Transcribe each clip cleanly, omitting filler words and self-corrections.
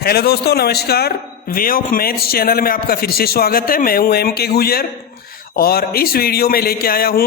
Hello दोस्तों, नमस्कार। Way of maths channel में आपका फिर से स्वागत है। मैं हूं एम के गुजर और इस वीडियो में लेके आया हूं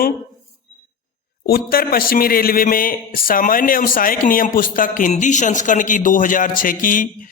उत्तर पश्चिमी रेलवे में सामान्य एवं सहायक नियम पुस्तक हिंदी संस्करण की 2006 की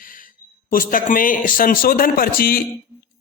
पुस्तक में संशोधन पर्ची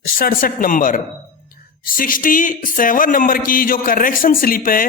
67 नंबर 67 नंबर की जो करेक्शन स्लिप है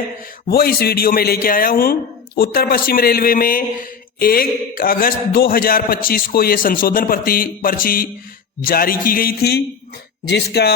वो इस वीडियो में लेके आया हूं। उत्तर पश्चिम रेलवे में 1 अगस्त 2025 को यह संशोधन पर्ची जारी की गई थी, जिसका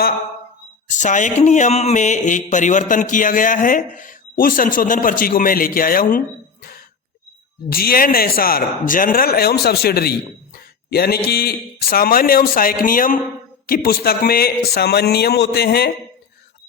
सहायक नियम में एक परिवर्तन किया गया है। उस संशोधन पर्ची को मैं लेके आया हूं। GNSR जनरल एवं सब्सिडरी यानी कि सामान्य एवं सहायक नियम की पुस्तक में सामान्य नियम होते हैं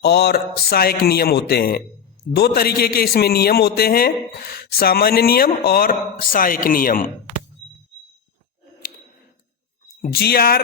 और सहायक नियम होते हैं। दो तरीके के इसमें नियम होते हैं, सामान्य नियम और सहायक नियम। GR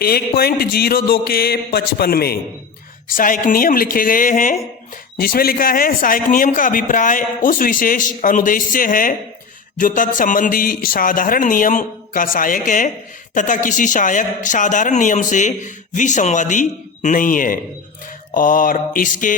1.02 के 55 में सहायक नियम लिखे गए हैं, जिसमें लिखा है सहायक नियम का अभिप्राय उस विशेष अनुदेश्य है जो तत्संबंधी साधारण नियम का सहायक है तथा किसी सहायक साधारण नियम से विसंवादी नहीं है। और इसके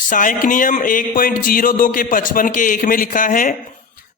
सहायक नियम 1.02 के 55 के 1 में लिखा है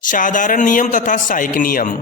साधारण नियम तथा सहायक नियम।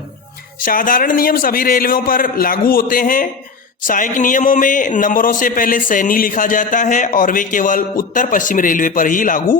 साधारण नियम सभी रेलवेयों पर लागू होते हैं। सहायक नियमों में नंबरों से पहले सैनी लिखा जाता है और वे केवल उत्तर पश्चिम रेलवे पर ही लागू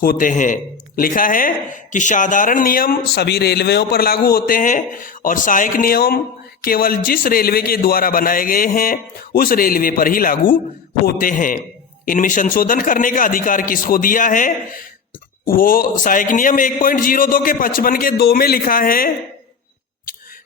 होते हैं। लिखा है कि साधारण नियम सभी रेलवेयों पर लागू होते हैं और सहायक नियम केवल जिस रेलवे के द्वारा बनाए गए हैं उस रेलवे पर ही लागू होते हैं। इनमें संशोधन करने का अधिकार किसको दिया है? वो सहायक नियम 1.02 के 55 के 2 में लिखा है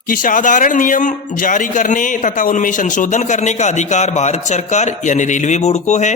कि साधारण नियम जारी करने तथा उनमें संशोधन करने का अधिकार भारत सरकार यानी रेलवे बोर्ड को है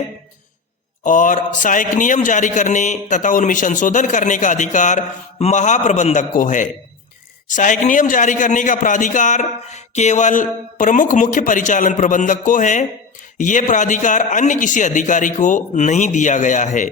और सहायक नियम जारी करने तथा उनमें संशोधन करने का अधिकार महाप्रबंधक को है। सहायक नियम जारी करने का प्राधिकार केवल प्रमुख मुख्य परिचालन प्रबंधक को है। यह प्राधिकार अन्य किसी अधिकारी को नहीं दिया गया है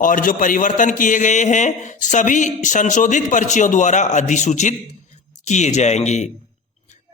और जो परिवर्तन किए गए हैं सभी संशोधित पर्चियों द्वारा अधिसूचित किए जाएंगे।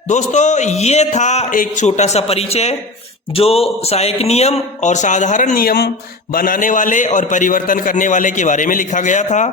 दोस्तों, ये था एक छोटा सा परिचय जो सहायक नियम और साधारण नियम बनाने वाले और परिवर्तन करने वाले के बारे में लिखा गया था।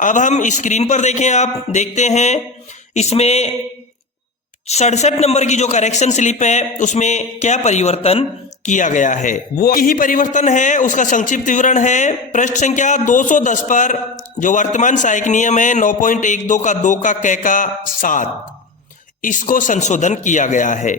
अब हम स्क्रीन पर देखें, आप देखते हैं इसमें 67 नंबर की जो करेक्शन स्लिप है उसमें क्या परिवर्तन किया गया है। वो ही परिवर्तन है, उसका संक्षिप्त विवरण है। पृष्ठ संख्या 210 पर जो वर्तमान सहायक नियम है 9.12 का 2 का क का 7, इसको संशोधन किया गया है।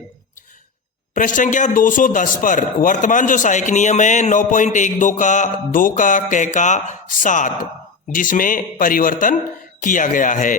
पृष्ठ संख्या 210 पर वर्तमान जो सहायक नियम है 9.12 का 2 का क का 7, जिसमें परिवर्तन किया गया है।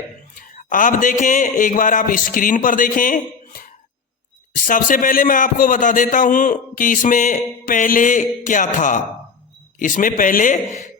आप देखें, एक बार आप स्क्रीन पर देखें। सबसे पहले मैं आपको बता देता हूं कि इसमें पहले क्या था। इसमें पहले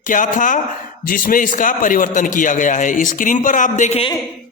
क्या था जिसमें इसका परिवर्तन किया गया है। स्क्रीन पर आप देखें,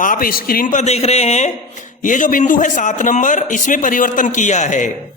आप स्क्रीन पर देख रहे हैं ये जो बिंदु है 7 नंबर, इसमें परिवर्तन किया है।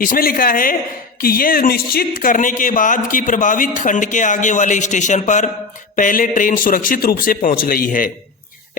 इसमें लिखा है कि यह निश्चित करने के बाद कि प्रभावित खंड के आगे वाले स्टेशन पर पहले ट्रेन सुरक्षित रूप से पहुंच गई है।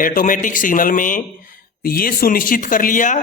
ऑटोमेटिक सिग्नल में यह सुनिश्चित कर लिया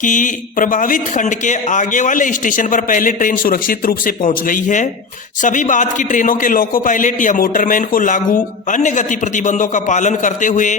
कि प्रभावित खंड के आगे वाले स्टेशन पर पहले ट्रेन सुरक्षित रूप से पहुंच गई है। सभी बाद की ट्रेनों के लोको पायलट या मोटरमैन को लागू अन्य गति प्रतिबंधों का पालन करते हुए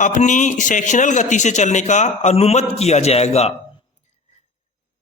अपनी सेक्शनल गति से चलने का अनुमत किया जाएगा।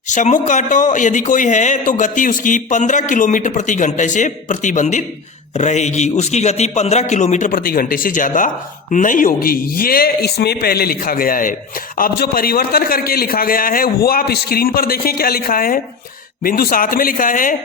सम्मुख कांटो यदि कोई है तो गति उसकी 15 किलोमीटर प्रति घंटे से प्रतिबंधित रहेगी। उसकी गति 15 किलोमीटर प्रति घंटे से ज्यादा नहीं होगी। ये इसमें पहले लिखा गया है। अब जो परिवर्तन करके लिखा गया है वो आप स्क्रीन पर देखें क्या लिखा है। बिंदु 7 में लिखा है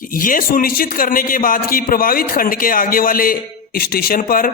कि यह सुनिश्चित करने के बाद कि प्रभावित खंड के आगे वाले स्टेशन पर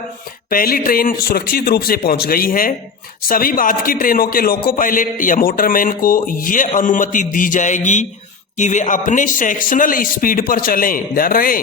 पहली ट्रेन सुरक्षित रूप से पहुंच गई है। सभी बाद की ट्रेनों के लोको पायलट या मोटरमैन को यह अनुमति दी जाएगी कि वे अपने सेक्शनल स्पीड पर चलें। ध्यान रहे,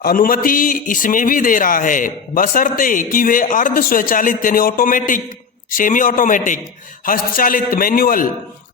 अनुमति इसमें भी दे रहा है बशर्ते कि वे अर्ध स्वचालित यानी ऑटोमेटिक, सेमी ऑटोमेटिक, हस्तचालित मैन्युअल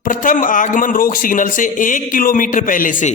प्रथम आगमन रोक सिग्नल से 1 किलोमीटर पहले से,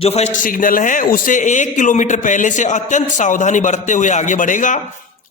जो फर्स्ट सिग्नल है उसे 1 किलोमीटर पहले से अत्यंत सावधानी बरतते हुए आगे बढ़ेगा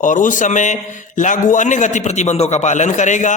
और उस समय लागू अन्य गति प्रतिबंधों का पालन करेगा।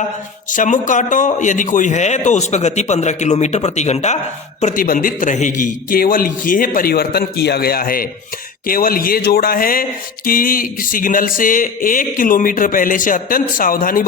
सम्मुख कांटों यदि कोई है तो उस पर गति 15 किलोमीटर प्रति घंटा प्रतिबंधित रहेगी। केवल यह परिवर्तन किया गया है, केवल ये जोड़ा है कि सिग्नल से 1 किलोमीटर पहले से अत्यंत सावधानी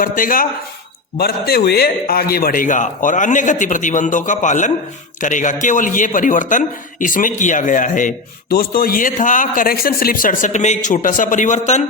बरतते हुए आगे बढ़ेगा और अन्य गति प्रतिबंधों का पालन करेगा। केवल ये परिवर्तन इसमें किया गया है। दोस्तों ये था करेक्शन स्लिप 67 में एक छोटा सा परिवर्तन।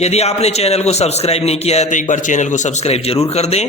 यदि आपने चैनल को सब्सक्राइब नहीं किया है तो एक बार चैनल को सब्सक्राइब जरूर कर दें।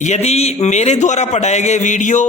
यदि मेरे द्वारा पढ़ाए गए वीडियो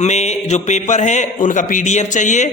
में जो पेपर हैं उनका PDF चाहिए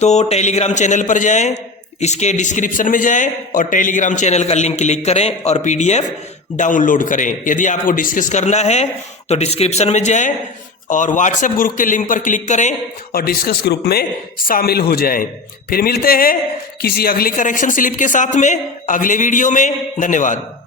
तो टेलीग्राम चैनल पर जाएं, इसके डिस्क्रिप्शन में जाएं और टेलीग्राम चैनल का लिंक क्लिक करें और PDF डाउनलोड करें। यदि आपको डिस्कस करना है तो डिस्क्रिप्शन में जाएं और व्हाट्सएप ग्रुप के लिंक पर क्लिक करें और डिस्कस ग्रुप में शामिल हो जाएं। फिर मिलते हैं किसी अगली करेक्शन स्लिप के साथ में अगले वीडियो में। धन्यवाद।